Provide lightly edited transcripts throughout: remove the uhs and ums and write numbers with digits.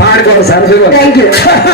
పాడుకోవాలి sir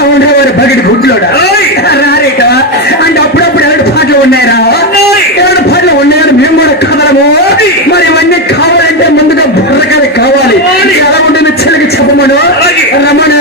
ఉండేవారు బగిడి గుడ్లోడా రారేట అంటే అప్పుడప్పుడు ఎవరి పాటలు ఉన్నాయరా ఎవరి పాటలు ఉన్నాయని మేము కూడా కదలము మరి ఇవన్నీ కావాలంటే ముందుగా బుర్రకాయ కావాలి ఎలా ఉంటుంది చెల్లికి చెప్పమను రమణ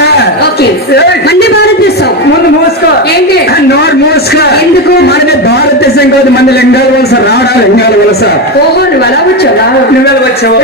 మంది భారతదేశం ముందు మోసుకో ఏంటి నోరు మోసుకో ఎందుకు మనది భారతదేశం కాదు మన లింగాల వలస రాడా లింగాల వలస ఓహో నువ్వు ఎలా వచ్చావా నువ్వు వచ్చావు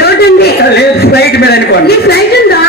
ఫ్లైట్ మీద అనుకోండి ఫ్లైట్ ఉందా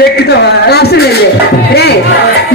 ఎక్కుతావా అవసరం లేదు రే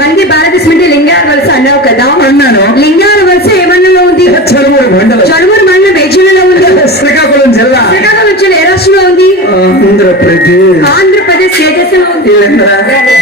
మంది భారతదేశం అంటే లింగాల వలస అన్నావు కదా అన్నాను లింగాల వలస ఏ మండలంలో ఉంది చలుమూరు మండలం చలుమూరు మండలం ఏ జిల్లాలో ఉంది శ్రీకాకుళం జిల్లా శ్రీకాకుళం జిల్లా ఏ రాష్ట్రంలో ఉంది ఆంధ్రప్రదేశ్ ఏ దేశంలో ఉంది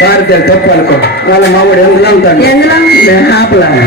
భారతీయులు తప్పు అనుకో వాళ్ళ మావాడు ఎందులో ఉంటాను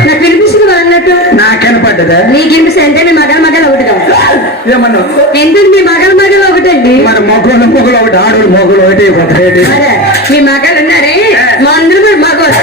నాకు వినిపిస్తుంది అన్నట్టు నాకు కనపడ్డదా నీకు వినిపిస్తుంది అంటే మీ మగల మగలు ఒకటిగా ఏమన్నా ఎందుకు మీ మగల మగలు ఒకటండి మన మొగలు మొగలు ఒకటి ఆడోళ్ళు మొగలు ఒకటి మీ మగలు ఉన్నారే మా అందరూ మరి మగవాళ్ళు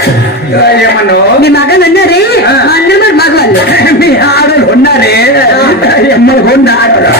ఏమన్నా మీ మగలు ఉన్నారే మా అందరూ మరి మగవాళ్ళు మీ ఆడోళ్ళు ఉన్నారే ఎమ్మలు ఉన్న ఆడోళ్ళు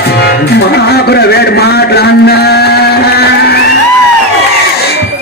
మాకుర వేడు మాట్లాడినా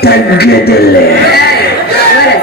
తగ్గదిల్లే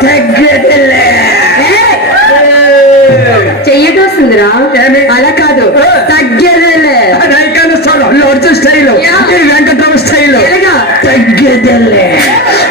తగ్గదిల్లే చెయ్యటం వస్తుందిరా అలా కాదు తగ్గేదేలే వచ్చే స్టైల్ వెంకట్రామ స్టైల్ తగ్గేదల్లే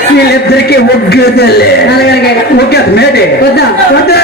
వీళ్ళిద్దరికి ఒగ్గేదల్లే ఒకే మేడే వద్దాం వద్దా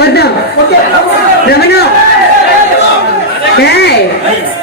వద్దాం రమణ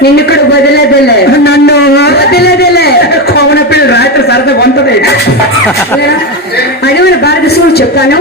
నిన్ను కూడా వదిలేదేలే నన్ను వదిలేదేలే కోమన పిల్ల రాత్రి సరదా వంతది అడవుల భారతదేశంలో చెప్తాను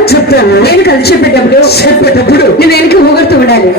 నేను కలిసి చెప్పేటప్పుడు నువ్వు వెనక ఊగుడుతూ ఉండాలి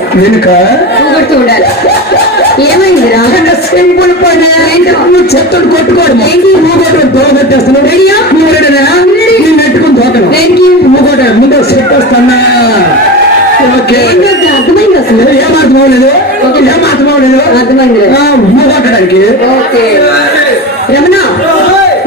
ఊగుడుతూ ఉండాలి ఏమైందిరా సింపుల్ పని నువ్వు చెత్తను కొట్టుకోడు ఏంటి మూగోటం దోగొట్టేస్తున్నావు రెడీయా నేను నెట్టుకుని దోకను ఏంటి మూగోట ముందు సెట్ వస్తున్నా అర్థమైంది అసలు ఏమాత్రం అవ్వలేదు ఏమాత్రం అవ్వలేదు అర్థమైంది మూగొట్టడానికి ఓకే రమణ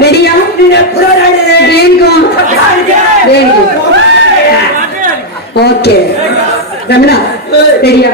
రెడీయా దేనికో దేనికి ఓకే రమణ రెడీయా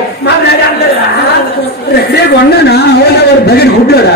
రెడీగా ఉన్నానా అవునవారు బయట గుడ్లోడా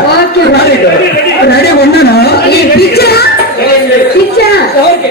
రెడీగా ఉన్నానా పిచ్చా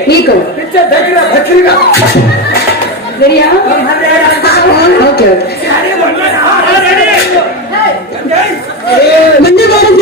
నీకు రెడీయా ఓకే ముందు భారత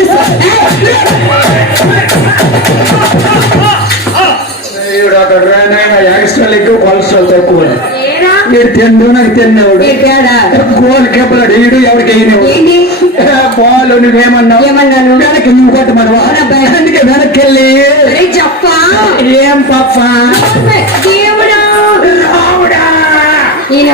యాక్స్ట్రాల్ ఎక్కువ కొలెస్ట్రాల్ తక్కువ మీరు తిండు నాకు తిన్నాడు గోల్ కెప్పలాడు ఈడు ఎవరికి బాల్ నువ్వేమన్నావు వెనక్కి నువ్వు కొట్టమను అందుకే వెనక్కి వెళ్ళి చెప్పా ఏం పప్ప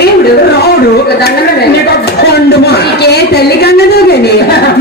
దేవుడు రావుడు తల్లి కన్నదో కానీ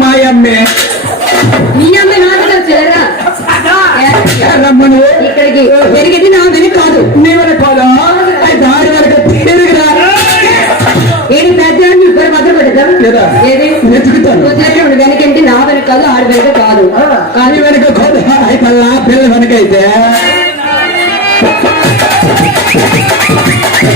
మా అమ్మే నీ అమ్మ నాకు తెలుసురా రమ్మను ఇక్కడికి పెరిగేది నా వెనక కాదు నీ వెనక కాదు దారి వరకు తిరుగురా ఏది పెద్ద ఇప్పుడు మధ్య పెడతాం ఏది వెతుకుతాను వెనకంటే నా వెనక కాదు ఆడి వెనక కాదు కానీ వెనక కాదు అయిపోయి పిల్లల వెనక అయితే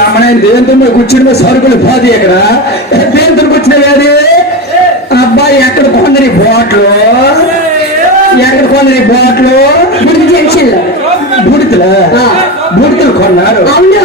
రమ్మణ దేంతో కూర్చుని సరుకులు పోదు ఇక్కడ దేంతో కూర్చున్నవి అది అబ్బాయి ఎక్కడ కొందరి బాట్లు ఎక్కడ కొందరి బాట్లు బుడికి జంక్షన్ లో బుడితలు కొన్నారు అవును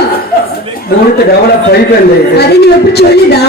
బుడిత డెవలప్ అయిపోయింది అది నువ్వు ఎప్పుడు చూడలేదా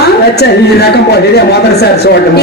ఈ రకం పోటీ ఇదే మొదటిసారి చూడటం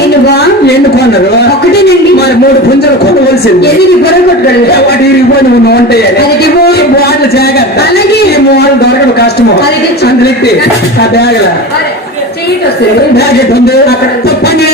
ఎన్ని కొన్నారు ఒకటేనండి మరి 3 పుంజలు కొనవలసింది ఎది బుర్ర కొట్టుకోండి వాటి ఇరిగిపోయి నువ్వు ఉంటాయి బాటలు జాగ్రత్త అలాగే ఈ మోడల్ దొరకడం కష్టము అందులో ఆ బ్యాగ్ బ్యాగ్ ఎట్టు ఉంది అక్కడ తప్పండి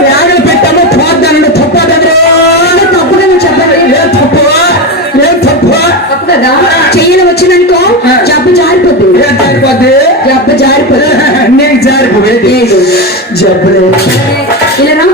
బ్యాగులు పెట్టాము పోద్దానండి తప్పదండి తప్పుగా నువ్వు చెప్పాలి ఏం తప్పు తప్పు కదా చెయ్యలు వచ్చిందనుకో జబ్బు జారిపోద్ది ఏం జారిపోద్ది జబ్బు జారిపోద్ది నీకు జారిపోయేది జబ్బులే ఇలా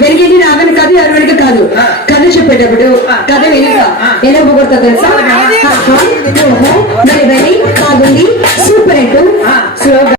జరిగేది రావని కాదు ఎవరి కాదు కానీ కథ చెప్పేటప్పుడు కథ వెనుక ఎలా పొగడతా తెలుసా? ఆహా, ఓహో, వెరీ వెరీ బాగుంది, సూపర్ అంటూ స్లోగా